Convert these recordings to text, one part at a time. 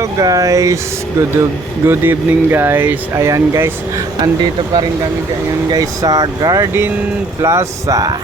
Hello guys, good evening guys. Ayan guys, andito pa rin kami ngayon guys sa Garden Plaza.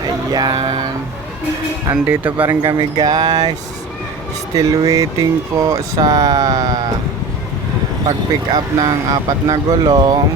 Ayan, andito pa rin kami guys. Still waiting po sa pag-pick up ng 4 na gulong.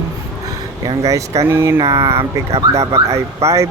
Ayan guys, kanina ang pick up dapat ay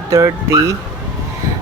5:30.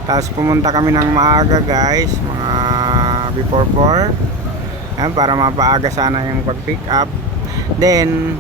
Tapos pumunta kami ng maaga guys, mga before 4. Ayan, para mapaaga sana yung pag-pick up. Then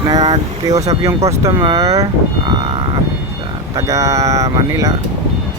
nagkiusap yung customer sa taga Manila,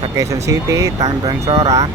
sa Quezon City, Tandansora,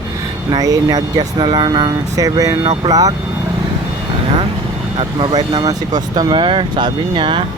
na i-adjust na lang ng 7 o'clock. Ayan. At mabait naman si customer. Sabi niya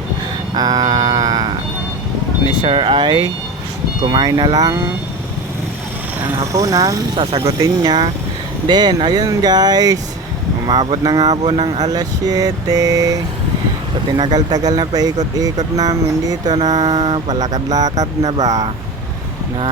ni Sir ay kumain na lang ang hapunan, sasagutin niya. Then ayun guys, umabot na nga po ng alas 7. So tinagal-tagal na paikot-ikot namin dito, na palakad-lakad na ba, na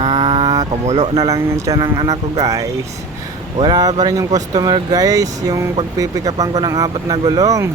kumulo na lang yung tiyan ng anak ko guys. Wala pa rin yung customer guys, yung pagpipikapan ko ng 4 na gulong.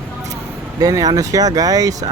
Then ano siya guys,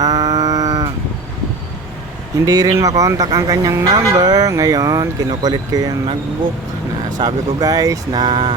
hindi rin makontak ang kanyang number. Ngayon kinukulit ko yung nagbook, na sabi ko guys na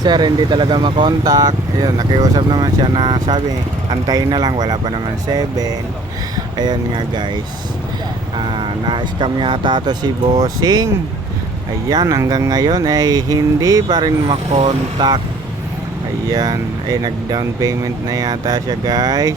sir, hindi talaga makontak. Ayun, nakiusap naman siya na sabi antayin na lang, wala pa naman 7. Ayun nga guys, na-scam yata to si bossing. Ayan, hanggang ngayon ay hindi pa rin makontak. Ayan, ay nag-down payment na yata siya guys.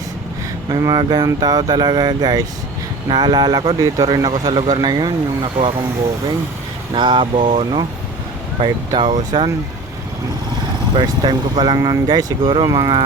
May mga ganun tao talaga guys. Naalala ko, dito rin ako sa lugar na yun, yung nakuha kong booking na abono 5,000. First time ko pa lang nun guys, siguro mga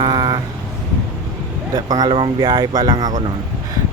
pangalawang biyahe pa lang ako nun.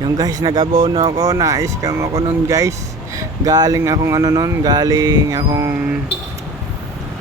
Yung guys, nag-abono ako, na-scam ako nun guys. Galing akong galing akong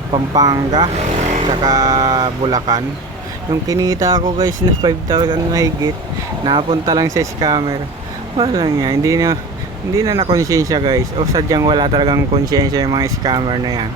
Pampanga saka Bulacan. Yung kinita ko guys na 5,000 mahigit, napunta lang sa scammer. Wala nga, hindi na nakonsensya guys, o sadyang wala talagang konsensya yung mga scammer na yan.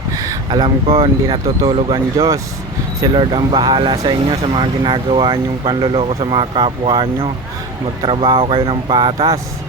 Alam ko hindi natutulog ang Diyos. Si Lord ang bahala sa inyo sa mga ginagawa nyong panluloko sa mga kapwa nyo. Magtrabaho kayo ng patas,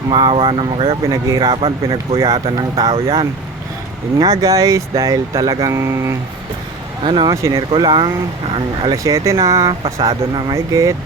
maawa naman kayo, pinaghirapan, pinagpuyatan ng tao yan. Yun nga guys, dahil talagang sinare ko lang, ang alas 7 na, pasado na mahigit,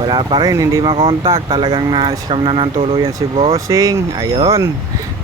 wala pa rin, hindi makontak. Talagang na-scam na ng tuluyan si bossing. Ayun,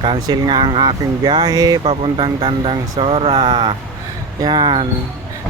cancel nga ang aking biyahe papuntang Tandansora. Yan,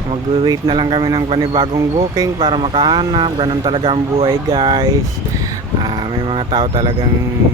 mag-wait na lang kami ng panibagong booking para makahanap. Ganun talaga ang buhay guys. May mga tao talagang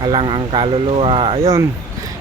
alang ang kaluluwa. Ayun,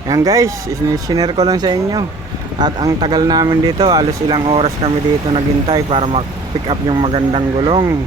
yan guys, sinare ko lang sa inyo. At ang tagal namin dito, alos ilang oras kami dito naghintay para mag-pick up yung magandang gulong.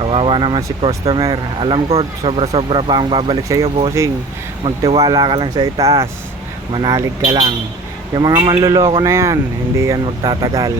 Kawawa naman si customer. Alam ko sobra-sobra pa ang babalik sa iyo bossing. Magtiwala ka lang sa itaas, manalig ka lang. Yung mga manluloko na yan, hindi yan magtatagal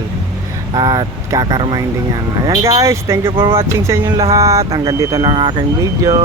at kakarmahin din yan. Ayan guys, thank you for watching sa inyong lahat. Hanggang dito lang aking video.